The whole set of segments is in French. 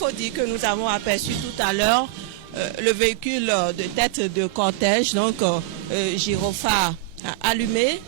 Il faut dire que nous avons aperçu tout à l'heure le véhicule de tête de cortège, donc gyrophare allumé.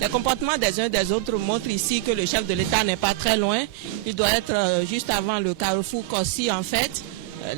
Les comportements des uns des autres montrent ici que le chef de l'État n'est pas très loin. Il doit être juste avant le carrefour Corsi en fait.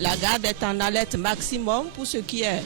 La garde est en alerte maximum pour ce qui est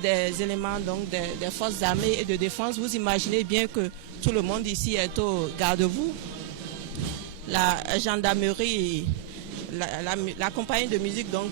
des éléments donc des forces armées et de défense. Vous imaginez bien que tout le monde ici est au garde-vous. La gendarmerie, la compagnie de musique donc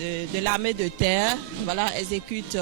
de l'armée de terre, voilà, exécute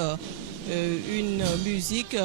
une musique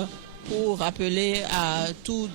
pour rappeler à tous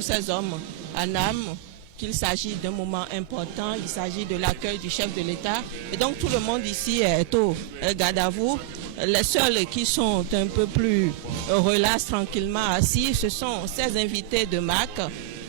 ces hommes en âme qu'il s'agit d'un moment important, il s'agit de l'accueil du chef de l'État. Et donc tout le monde ici est au garde à vous. Les seuls qui sont un peu plus relax, tranquillement assis, ce sont ces invités de MAC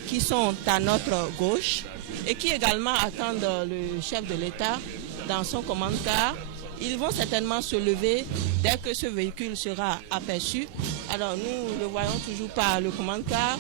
qui sont à notre gauche et qui également attendent le chef de l'État dans son commande-car. Ils vont certainement se lever dès que ce véhicule sera aperçu. Alors nous le voyons toujours par le commande-car.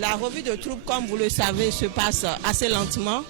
La revue de troupes, comme vous le savez, se passe assez lentement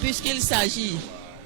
puisqu'il s'agit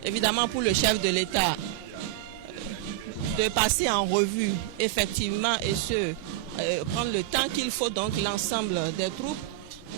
évidemment pour le chef de l'État de passer en revue effectivement et prendre le temps qu'il faut donc l'ensemble des troupes.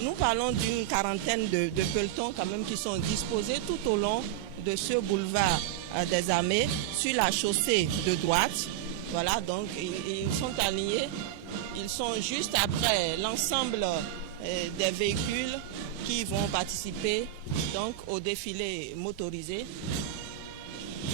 Nous parlons d'une quarantaine de pelotons quand même qui sont disposés tout au long de ce boulevard des armées sur la chaussée de droite. Voilà, donc ils sont alignés. Ils sont juste après l'ensemble des véhicules qui vont participer donc au défilé motorisé.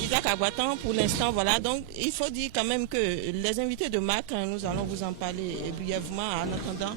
Isaac Aguatan, pour l'instant, voilà. Donc, il faut dire quand même que les invités de MAC, nous allons vous en parler brièvement en attendant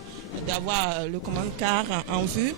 d'avoir le commande-car en vue.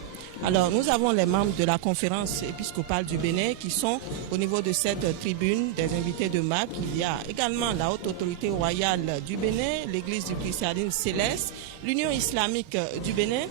Alors, nous avons les membres de la conférence épiscopale du Bénin qui sont au niveau de cette tribune des invités de MAC. Il y a également la haute autorité royale du Bénin, l'église du Christianisme céleste, l'Union islamique du Bénin.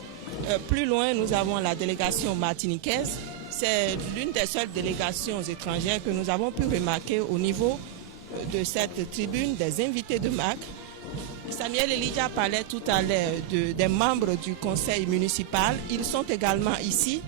Plus loin, nous avons la délégation martiniquaise. C'est l'une des seules délégations étrangères que nous avons pu remarquer au niveau de cette tribune des invités de MAC. Samuel Elijah parlait tout à l'heure des membres du conseil municipal. Ils sont également ici.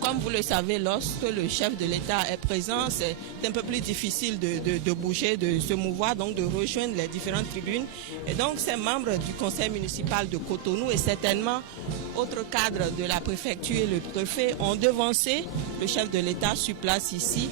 Comme vous le savez, lorsque le chef de l'État est présent, c'est un peu plus difficile de bouger, de se mouvoir, donc de rejoindre les différentes tribunes. Et donc, ces membres du conseil municipal de Cotonou et certainement autres cadres de la préfecture et le préfet ont devancé le chef de l'État sur place ici,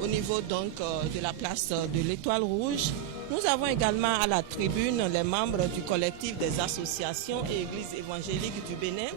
au niveau donc de la place de l'Étoile Rouge. Nous avons également à la tribune les membres du collectif des associations et églises évangéliques du Bénin,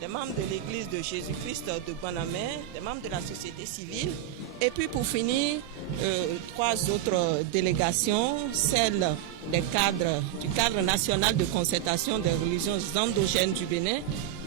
des membres de l'église de Jésus-Christ de Guanamé, des membres de la société civile. Et puis pour finir, trois autres délégations, celle du cadre national de concertation des religions endogènes du Bénin,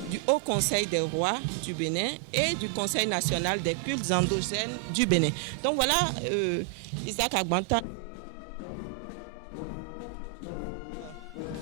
du Haut Conseil des rois du Bénin et du Conseil national des cultes endogènes du Bénin. Donc voilà, Isaac Agbanta,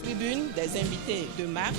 tribune des invités de MAC.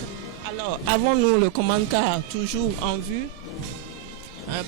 Alors, avons-nous le commande-car toujours en vue?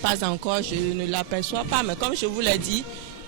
Pas encore, je ne l'aperçois pas, mais comme je vous l'ai dit,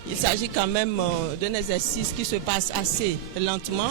il s'agit quand même d'un exercice qui se passe assez lentement.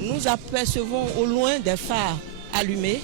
Nous apercevons au loin des phares allumés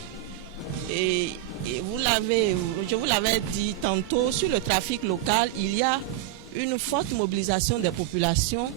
et je vous l'avais dit tantôt, sur le trafic local, il y a une forte mobilisation des populations.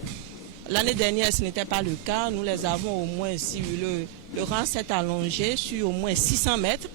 L'année dernière, ce n'était pas le cas. Nous les avons au moins, si le rang s'est allongé sur au moins 600 mètres.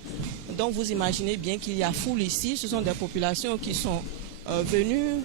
Donc vous imaginez bien qu'il y a foule ici. Ce sont des populations qui sont venues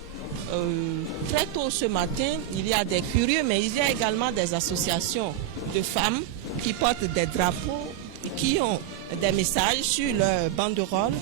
très tôt ce matin. Il y a des curieux, mais il y a également des associations de femmes qui portent des drapeaux, qui ont des messages sur leur banderole.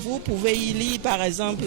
Vous pouvez y lire par exemple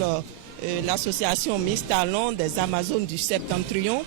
l'association Miss Talon des Amazones du Septentrion.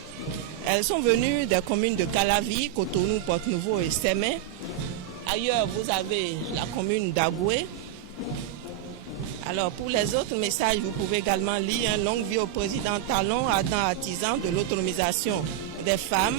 Elles sont venues des communes de Calavi, Cotonou, Porte-Nouveau et Sémé. Ailleurs, vous avez la commune d'Agoué. Alors, pour les autres messages, vous pouvez également lire longue vie au président Talon, ardent artisan de l'autonomisation des femmes.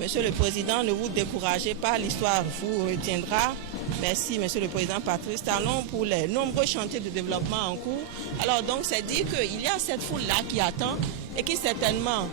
Monsieur le Président, ne vous découragez pas, l'histoire vous retiendra. Merci, Monsieur le Président Patrice Talon, pour les nombreux chantiers de développement en cours. Alors, donc, c'est dire qu'il y a cette foule-là qui attend et qui certainement...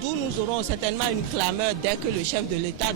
d'où nous aurons certainement une clameur dès que le chef de l'État,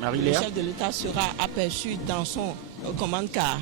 le chef de l'État sera aperçu dans son commande-car.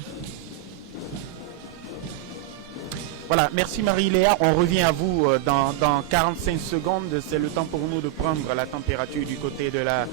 Voilà, merci Marie-Léa. On revient à vous dans 45 secondes. C'est le temps pour nous de prendre la température du côté de la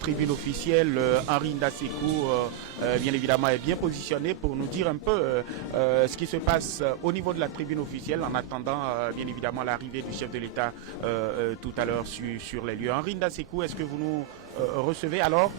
tribune officielle. Henri Ndasekou, bien évidemment, est bien positionné pour nous dire un peu ce qui se passe au niveau de la tribune officielle en attendant, bien évidemment, l'arrivée du chef de l'État tout à l'heure sur les lieux. Henri Ndasekou, est-ce que vous nous recevez alors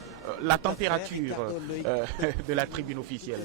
la température de la tribune officielle?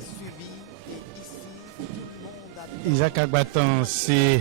Isaac Agbatan, c'est,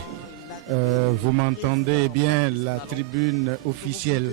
vous m'entendez bien, la tribune officielle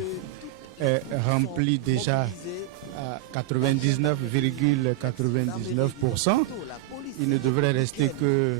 est remplie déjà à 99,99%. Il ne devrait rester que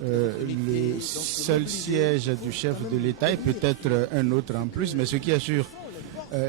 le seul siège du chef de l'État et peut-être un autre en plus, mais ce qui est sûr,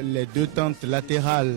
les deux tentes latérales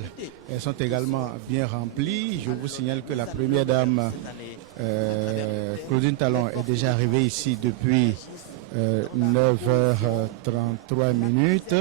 sont également bien remplies. Je vous signale que la première dame, Claudine Talon, est déjà arrivée ici depuis 9h33 minutes.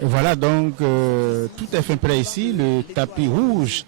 Et voilà donc, tout est fait prêt ici. Le tapis rouge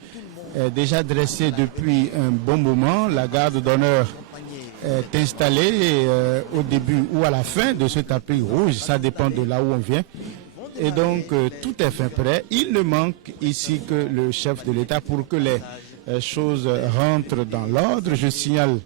est déjà dressé depuis un bon moment. La garde d'honneur est installée au début ou à la fin de ce tapis rouge. Ça dépend de là où on vient. Et donc, tout est fait prêt. Il ne manque ici que le chef de l'État pour que les choses rentrent dans l'ordre. Je signale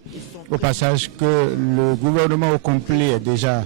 au passage que le gouvernement au complet est déjà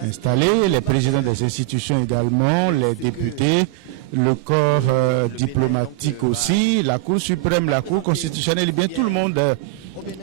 installé, les présidents des institutions également, les députés, le corps diplomatique aussi, la Cour suprême, la Cour constitutionnelle, eh bien tout le monde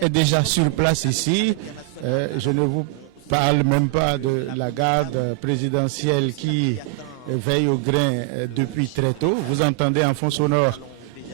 est déjà sur place ici. Je ne vous parle même pas de la garde présidentielle qui veille au grain depuis très tôt. Vous entendez en fond sonore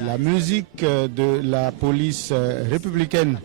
la musique de la police républicaine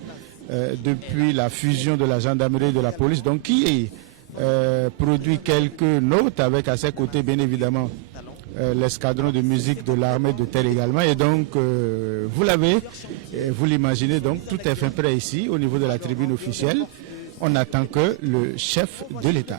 depuis la fusion de la gendarmerie et de la police, donc qui produit quelques notes avec à ses côtés bien évidemment l'escadron de musique de l'armée de terre également. Et donc vous l'avez, vous l'imaginez, donc tout est fait prêt ici au niveau de la tribune officielle. On attend que le chef de l'État.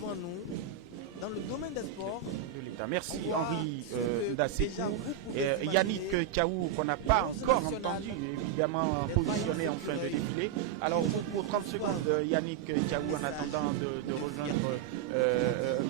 Merci Henri Ndasekou. Yannick Tchaou, qu'on n'a pas encore entendu, évidemment positionné en fin de défilé. Alors pour 30 secondes, Yannick Tchaou, en attendant de rejoindre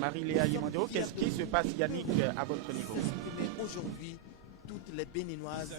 Marie-Léa Yemandiro, qu'est-ce qui se passe, Yannick, à votre niveau? Aujourd'hui, toutes les Béninoises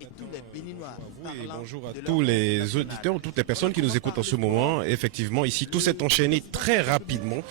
et tous les Béninois. Et bonjour à tous les auditeurs, toutes les personnes qui nous écoutent en ce moment. Effectivement, ici, tout s'est enchaîné très rapidement.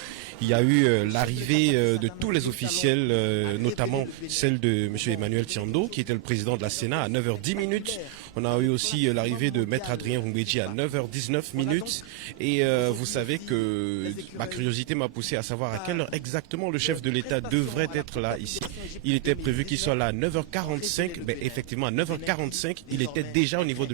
Il y a eu l'arrivée de tous les officiels, notamment celle de M. Emmanuel Tiando, qui était le président de la Sénat à 9h10 minutes. On a eu aussi l'arrivée de Maître Adrien Rungweji à 9h19 minutes. Et vous savez que ma curiosité m'a poussé à savoir à quelle heure exactement le chef de l'État devrait être là ici. Il était prévu qu'il soit là à 9h45. Mais effectivement, à 9h45, il était déjà au niveau de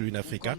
l'UNAFRICA.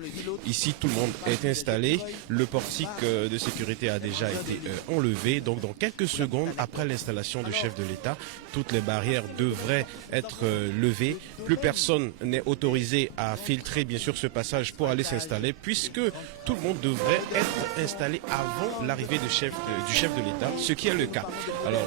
Ici, tout le monde est installé. Le portique de sécurité a déjà été enlevé. Donc, dans quelques secondes après l'installation du chef de l'État, toutes les barrières devraient être levées. Plus personne n'est autorisé à filtrer bien sûr ce passage pour aller s'installer, puisque tout le monde devrait être installé avant l'arrivée du chef de l'État, ce qui est le cas. Alors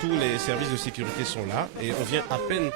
tous les services de sécurité sont là et on vient à peine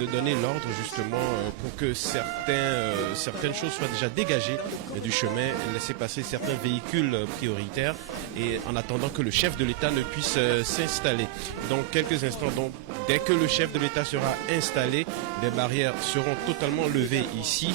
de donner l'ordre justement pour que certaines choses soient déjà dégagées du chemin, laisser passer certains véhicules prioritaires et en attendant que le chef de l'État ne puisse s'installer. Dans quelques instants, donc, dès que le chef de l'État sera installé, les barrières seront totalement levées ici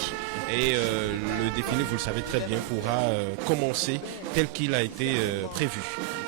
et le défilé, vous le savez très bien, pourra commencer tel qu'il a été prévu.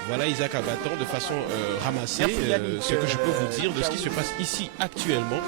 Voilà Isaac Agbatan de façon ramassée ce que je peux vous dire de ce qui se passe ici actuellement.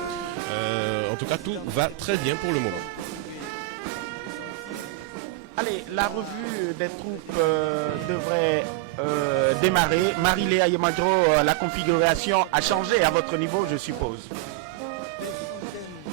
En tout cas, tout va très bien pour le moment. Allez, la revue des troupes devrait démarrer. Marie-Léa Yemandiro, la configuration a changé à votre niveau, je suppose.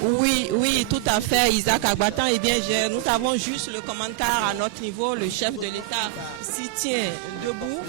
Oui, tout à fait, Isaac Agbatan. Eh bien, nous avons juste le commande-car à notre niveau. Le chef de l'État s'y tient debout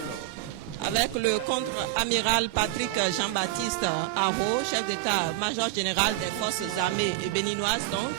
avec le contre-amiral Patrick Jean-Baptiste Haro, chef d'État-major général des forces armées béninoises. Donc,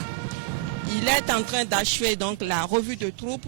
il est en train d'achever donc la revue de troupes.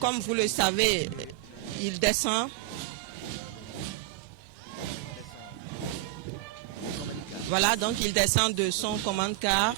Comme vous le savez, il descend. Voilà, donc il descend de son commande-car.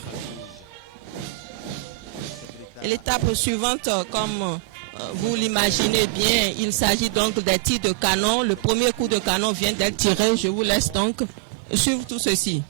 Et l'étape suivante, comme vous l'imaginez bien, il s'agit donc des tirs de canon. Le premier coup de canon vient d'être tiré. Je vous laisse donc suivre tout ceci.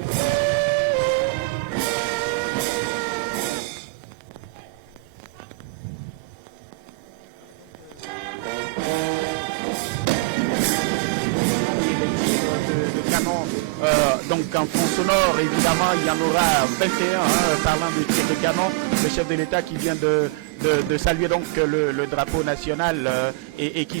Donc en fond sonore, évidemment, il y en aura 21, parlant de tir de canon. Le chef de l'État qui vient de saluer donc le drapeau national et qui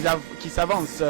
s'avance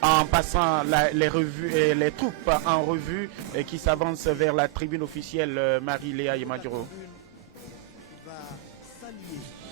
en passant les troupes en revue et qui s'avance vers la tribune officielle Marie-Léa Yemadjiro.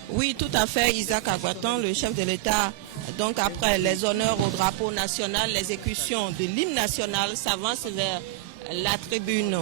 Oui, tout à fait, Isaac Aguatan, le chef de l'État, donc après les honneurs au drapeau national, l'exécution de l'hymne national, s'avance vers la tribune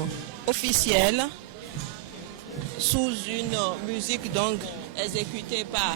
officielle sous une musique donc exécutée par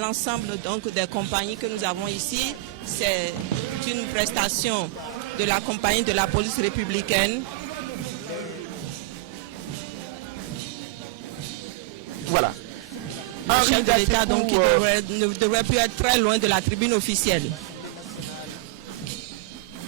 l'ensemble donc des compagnies que nous avons ici. C'est une prestation de la compagnie de la police républicaine. Voilà. Le chef de l'État donc qui ne devrait plus être très loin de la tribune officielle.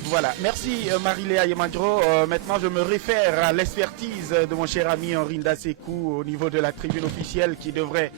Voilà, merci Marie-Léa Yemadjiro. Maintenant, je me réfère à l'expertise de mon cher ami Henri Ndasekou au niveau de la tribune officielle qui devrait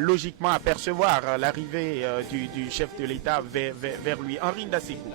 logiquement apercevoir l'arrivée du chef de l'État vers lui. Henri Ndasekou.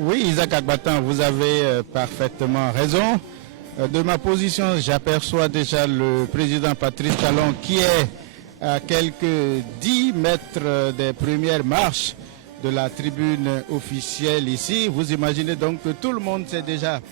Oui, Isaac Agbatan, vous avez parfaitement raison. De ma position, j'aperçois déjà le président Patrice Talon qui est à quelques 10 mètres des premières marches de la tribune officielle ici. Vous imaginez donc que tout le monde s'est déjà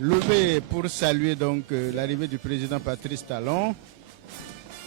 levé pour saluer donc l'arrivée du président Patrice Talon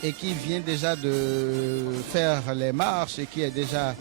et qui vient déjà de faire les marches et qui est déjà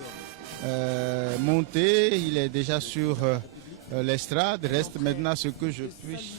monté. Il est déjà sur l'estrade. Reste maintenant ce que je puisse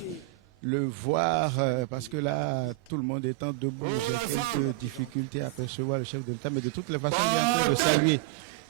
le voir parce que là, tout le monde étant debout, j'ai quelques difficultés à percevoir le chef de l'État, mais de toutes les façons, il est en train de saluer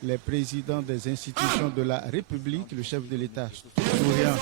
les présidents des institutions de la République, le chef de l'État souriant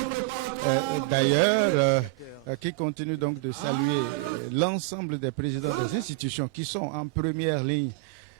d'ailleurs, qui continue donc de saluer l'ensemble des présidents des institutions qui sont en première ligne,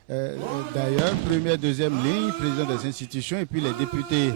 d'ailleurs, première, deuxième ligne, président des institutions, et puis les députés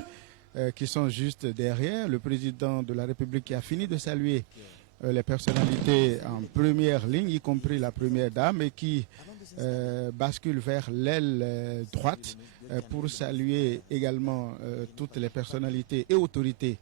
qui sont juste derrière, le président de la République qui a fini de saluer les personnalités en première ligne, y compris la première dame, et qui bascule vers l'aile droite pour saluer également toutes les personnalités et autorités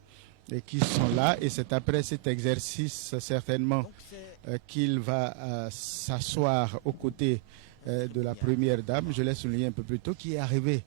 qui sont là. Et c'est après cet exercice certainement qu'il va s'asseoir aux côtés de la première dame, je l'ai souligné un peu plus tôt, qui est arrivée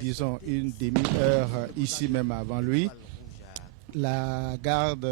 disons une demi-heure ici même avant lui. La garde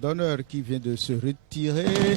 d'honneur qui vient de se retirer,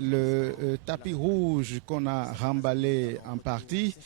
le tapis rouge qu'on a remballé en partie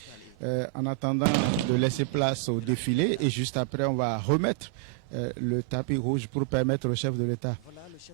en attendant de laisser place au défilé, et juste après on va remettre le tapis rouge pour permettre au chef de l'État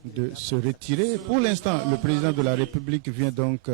de se retirer. Pour l'instant, le président de la République vient donc